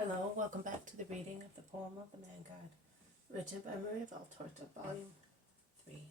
Hello, welcome back to the reading of the poem of the Man God, written by Maria Valtorta, Volume 3.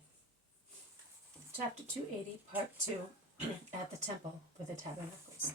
Chapter 280, Part 2, At the Temple for the Tabernacles.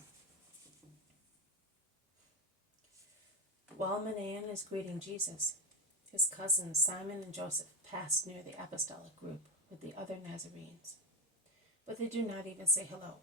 While Manaen is greeting Jesus, his cousins Simon and Joseph pass near the apostolic group with the other Nazarenes, but they do not even say hello.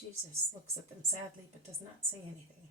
Jesus looks at them sadly but does not say anything.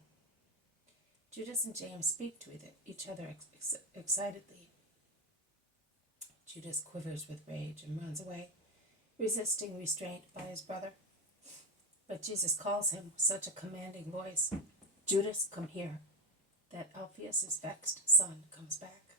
Judas and James speak to each other excitedly. Judas quivers with rage and runs away, resisting restraint by his brother. But Jesus calls him with such a commanding voice, "Judas, come here," that Alphaeus' vexed son comes back.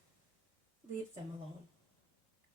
Leave them alone.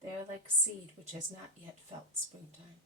They are like seed which has not yet felt springtime.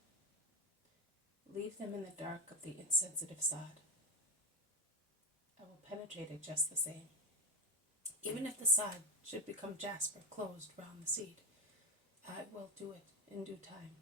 Leave them in the dark of the insensitive sod. I will penetrate it just the same. Even if the sod should become jasper closed round the seed, I will do it in due time.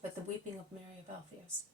But the weeping of Mary of Alphaeus,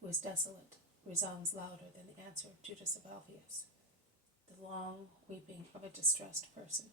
who is desolate, resounds louder than the answer of Judas of Alphaeus, the long weeping of a distressed person.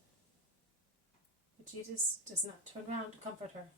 But Jesus does not turn round to comfort her,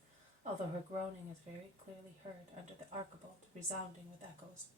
although her groaning is very clearly heard under the archivolt, resounding with echoes.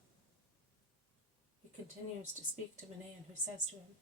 He continues to speak to Manaen, who says to him,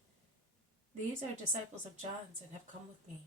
"These are disciples of John's and have come with me.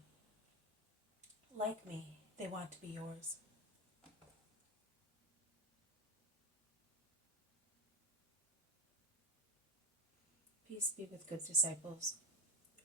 Like me, they want to be yours." Peace be with good disciples.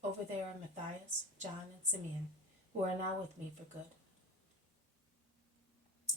Over there are Matthias, John, and Simeon, who are now with me for good.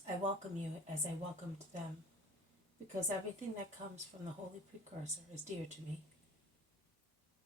I welcome you as I welcomed them, because everything that comes from the Holy Precursor is dear to me.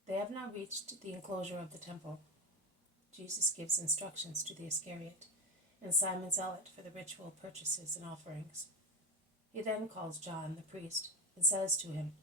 They have now reached the enclosure of the temple. Jesus gives instructions to the Iscariot and Simon Zealot for the ritual purchases and offerings. He then calls John, the priest, and says to him,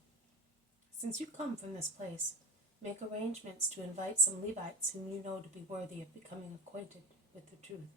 "Since you come from this place, make arrangements to invite some Levites whom you know to be worthy of becoming acquainted with the truth,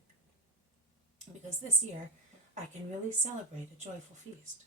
because this year I can really celebrate a joyful feast.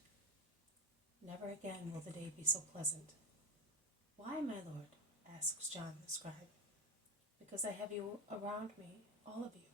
Never again will the day be so pleasant." "Why, my Lord?" asks John the scribe. "Because I have you around me, all of you,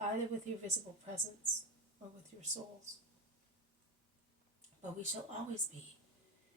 either with your visible presence or with your souls. But we shall always be,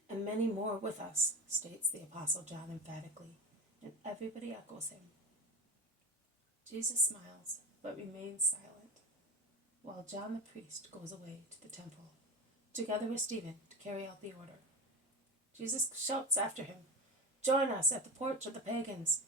and many more with us," states the Apostle John emphatically, and everybody echoes him. Jesus smiles, but remains silent, while John the priest goes away to the temple, together with Stephen, to carry out the order. Jesus shouts after him, "Join us at the porch of the pagans."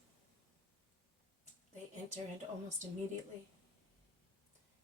They enter, and almost immediately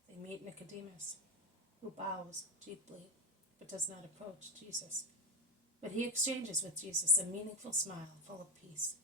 they meet Nicodemus, who bows deeply but does not approach Jesus. But he exchanges with Jesus a meaningful smile full of peace.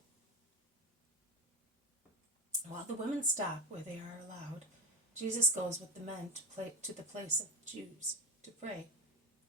While the women stop where they are allowed, Jesus goes with the men to the place of Jews to pray,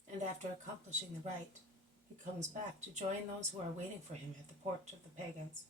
and after accomplishing the rite, he comes back to join those who are waiting for him at the porch of the pagans.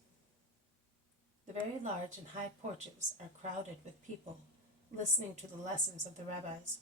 The very large and high porches are crowded with people listening to the lessons of the rabbis.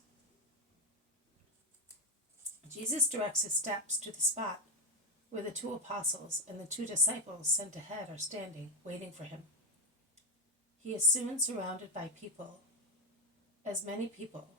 Jesus directs his steps to the spot where the 2 apostles and the 2 disciples sent ahead are standing, waiting for him. He is soon surrounded by people, as many people,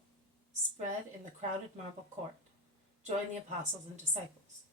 spread in the crowded marble court, join the apostles and disciples.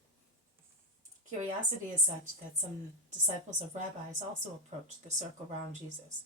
Curiosity is such that some disciples of rabbis also approach the circle round Jesus,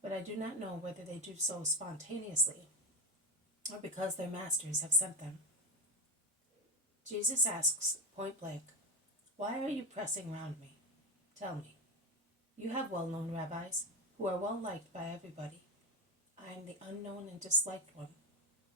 but I do not know whether they do so spontaneously or because their masters have sent them. Jesus asks point blank, "Why are you pressing round me? Tell me. You have well-known rabbis who are well liked by everybody. I am the unknown and disliked one,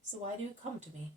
so why do you come to me?"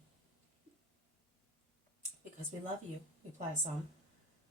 "Because we love you," reply some.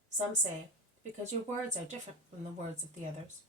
Some say, "Because your words are different from the words of the others."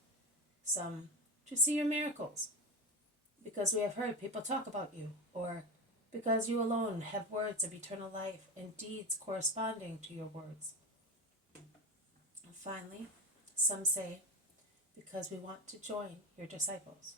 Some, "To see your miracles," "Because we have heard people talk about you," or "Because you alone have words of eternal life and deeds corresponding to your words." And finally, some say, "Because we want to join your disciples."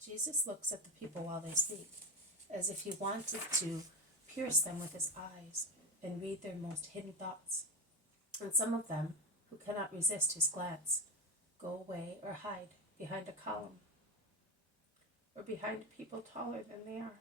Jesus looks at the people while they speak, as if he wanted to pierce them with his eyes and read their most hidden thoughts. And some of them, who cannot resist his glance, go away or hide behind a column or behind people taller than they are.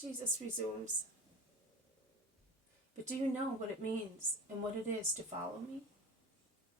Jesus resumes, "But do you know what it means and what it is to follow me?"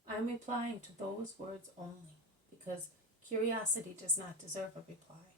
I am replying to those words only because curiosity does not deserve a reply,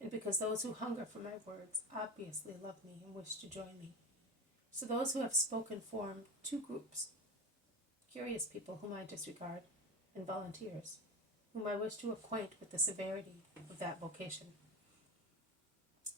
and because those who hunger for my words obviously love me and wish to join me. So those who have spoken form two groups: curious people whom I disregard, and volunteers, whom I wish to acquaint with the severity of that vocation.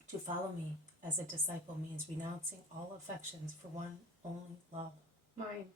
To follow me as a disciple means renouncing all affections for one only love, mine.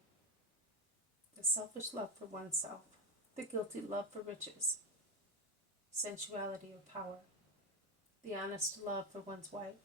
The selfish love for oneself, the guilty love for riches, sensuality or power, the honest love for one's wife,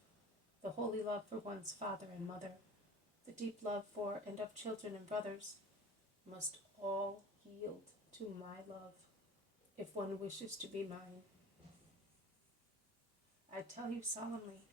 the holy love for one's father and mother, the deep love for and of children and brothers, must all yield to my love if one wishes to be mine. I tell you solemnly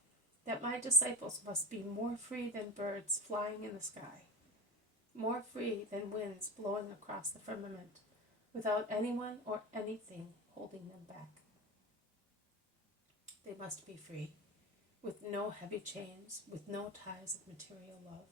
that my disciples must be more free than birds flying in the sky, more free than winds blowing across the firmament, without anyone or anything holding them back. They must be free, with no heavy chains, with no ties of material love,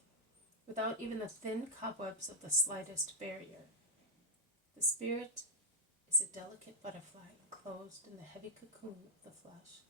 without even the thin cobwebs of the slightest barrier. The spirit is a delicate butterfly enclosed in the heavy cocoon of the flesh,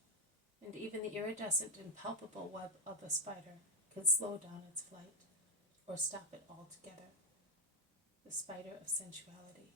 and even the iridescent and palpable web of a spider can slow down its flight or stop it altogether. The spider of sensuality,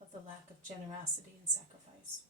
of the lack of generosity and sacrifice.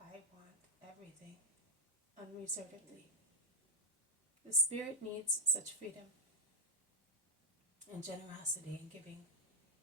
I want everything, unreservedly. The spirit needs such freedom and generosity in giving,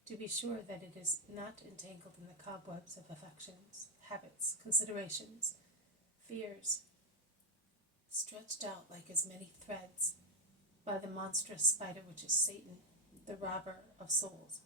to be sure that it is not entangled in the cobwebs of affections, habits, considerations, fears, stretched out like as many threads by the monstrous spider which is Satan, the robber of souls.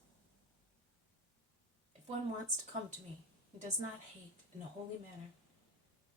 If one wants to come to me and does not hate in a holy manner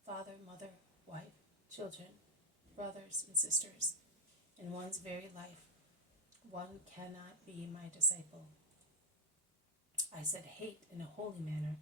father, mother, wife, children, brothers, and sisters, in one's very life, one cannot be my disciple. I said hate in a holy manner.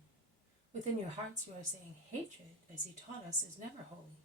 Within your hearts you are saying hatred, as he taught us, is never holy.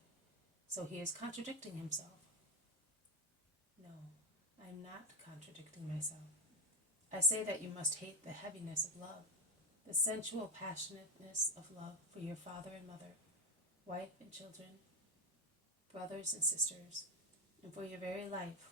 So he is contradicting himself. No, I am not contradicting myself. I say that you must hate the heaviness of love, the sensual passionateness of love for your father and mother, wife and children, brothers and sisters, and for your very life.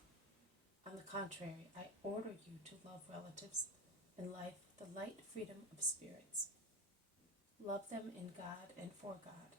On the contrary, I order you to love relatives and life, the light freedom of spirits. Love them in God and for God,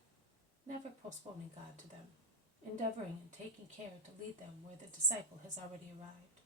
never postponing God to them, endeavoring and taking care to lead them where the disciple has already arrived,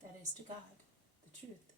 that is, to God, the truth.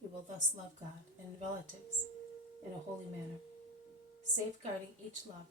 You will thus love God and relatives in a holy manner, safeguarding each love,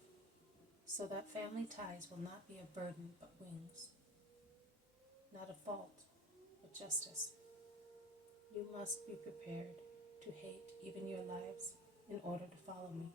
so that family ties will not be a burden but wings, not a fault but justice. You must be prepared to hate even your lives in order to follow me.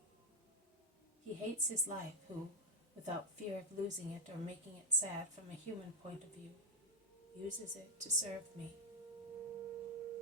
He hates his life who, without fear of losing it or making it sad from a human point of view, uses it to serve me.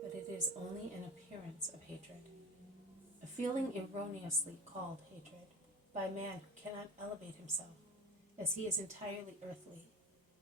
But it is only an appearance of hatred, a feeling erroneously called hatred by a man who cannot elevate himself, as he is entirely earthly,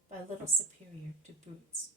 by little superior to brutes.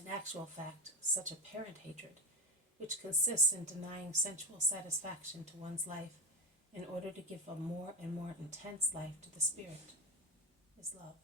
In actual fact, such apparent hatred, which consists in denying sensual satisfaction to one's life in order to give a more and more intense life to the spirit, is love.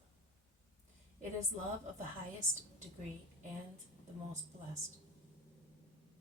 It is love of the highest degree and the most blessed.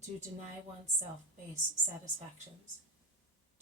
To deny oneself base satisfactions,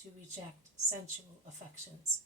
to reject sensual affections,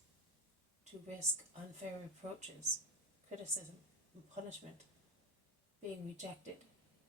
to risk unfair reproaches, criticism, and punishment, being rejected,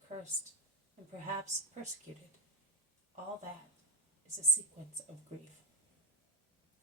cursed, and perhaps persecuted, all that is a sequence of grief.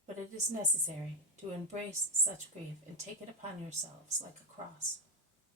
But it is necessary to embrace such grief and take it upon yourselves like a cross,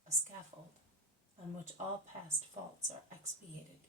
a scaffold, on which all past faults are expiated,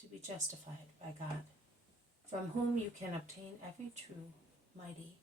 to be justified by God, from whom you can obtain every true, mighty,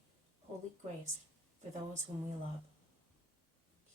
holy grace for those whom we love.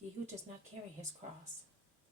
He who does not carry his cross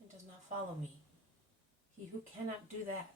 and does not follow me, he who cannot do that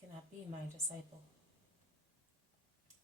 cannot be my disciple.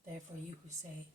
Therefore, you who say,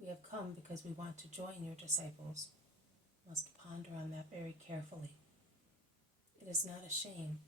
we have come because we want to join your disciples, must ponder on that very carefully. It is not a shame,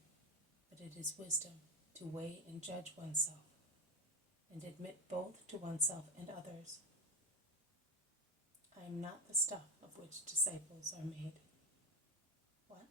but it is wisdom to weigh and judge oneself, and admit both to oneself and others. I am not the stuff of which disciples are made. What?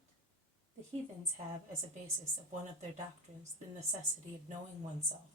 The heathens have as a basis of one of their doctrines the necessity of knowing oneself.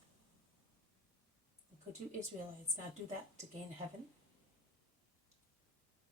And could you Israelites not do that to gain heaven?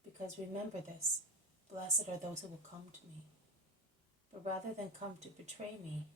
Because remember this, blessed are those who will come to me. But rather than come to betray me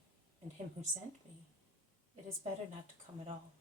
and him who sent me, it is better not to come at all,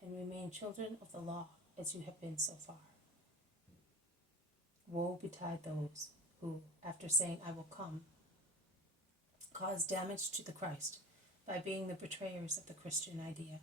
and remain children of the law as you have been so far. Woe betide those who, after saying, I will come, cause damage to the Christ by being the betrayers of the Christian idea,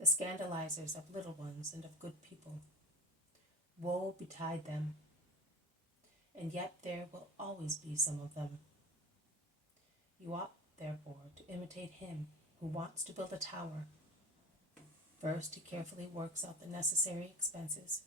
the scandalizers of little ones and of good people. Woe betide them. And yet there will always be some of them. You ought, therefore, to imitate him who wants to build a tower. First, he carefully works out the necessary expenses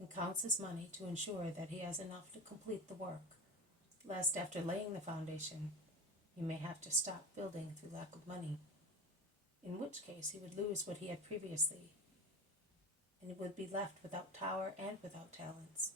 and counts his money to ensure that he has enough to complete the work, lest after laying the foundation, he may have to stop building through lack of money, in which case he would lose what he had previously, and he would be left without tower and without talents,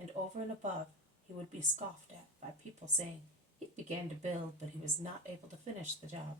and over and above, he would be scoffed at by people saying he began to build, but he was not able to finish the job.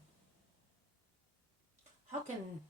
How can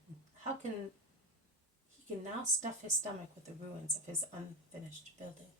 he now stuff his stomach with the ruins of his unfinished building?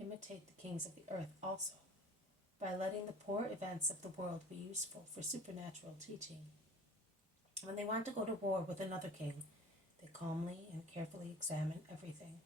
Imitate the kings of the earth also, by letting the poor events of the world be useful for supernatural teaching. When they want to go to war with another king, they calmly and carefully examine everything,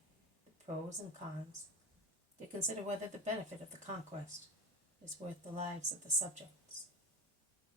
the pros and cons. They consider whether the benefit of the conquest is worth the lives of the subjects.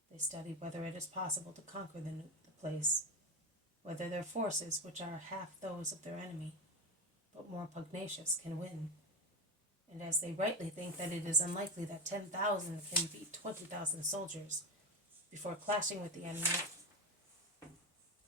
They study whether it is possible to conquer the place, whether their forces, which are half those of their enemy, but more pugnacious, can win. And as they rightly think that it is unlikely that 10,000 can beat 20,000 soldiers before clashing with the enemy,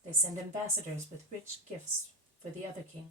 they send ambassadors with rich gifts for the other king,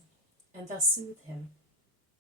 and thus soothe him,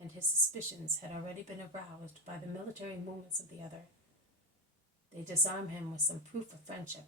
and his suspicions had already been aroused by the military movements of the other. They disarm him with some proof of friendship.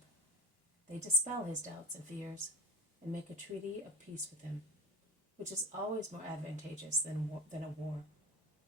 They dispel his doubts and fears, and make a treaty of peace with him, which is always more advantageous than a war,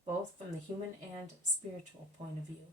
both from the human and spiritual point of view.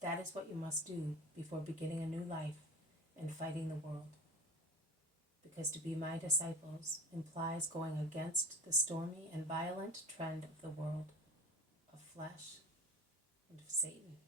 That is what you must do before beginning a new life and fighting the world. Because to be my disciples implies going against the stormy and violent trend of the world, of flesh and of Satan.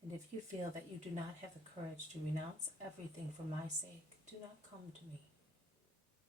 And if you feel that you do not have the courage to renounce everything for my sake, do not come to me,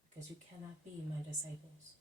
because you cannot be my disciples.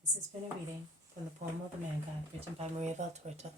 This has been a reading from the poem of the Man God, written by Maria Valtorta,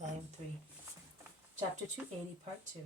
Volume 3, Chapter 280, Part 2,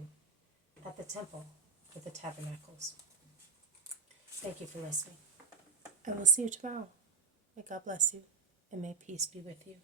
At the Temple for the Tabernacles. Thank you for listening. I will see you tomorrow. May God bless you, and may peace be with you.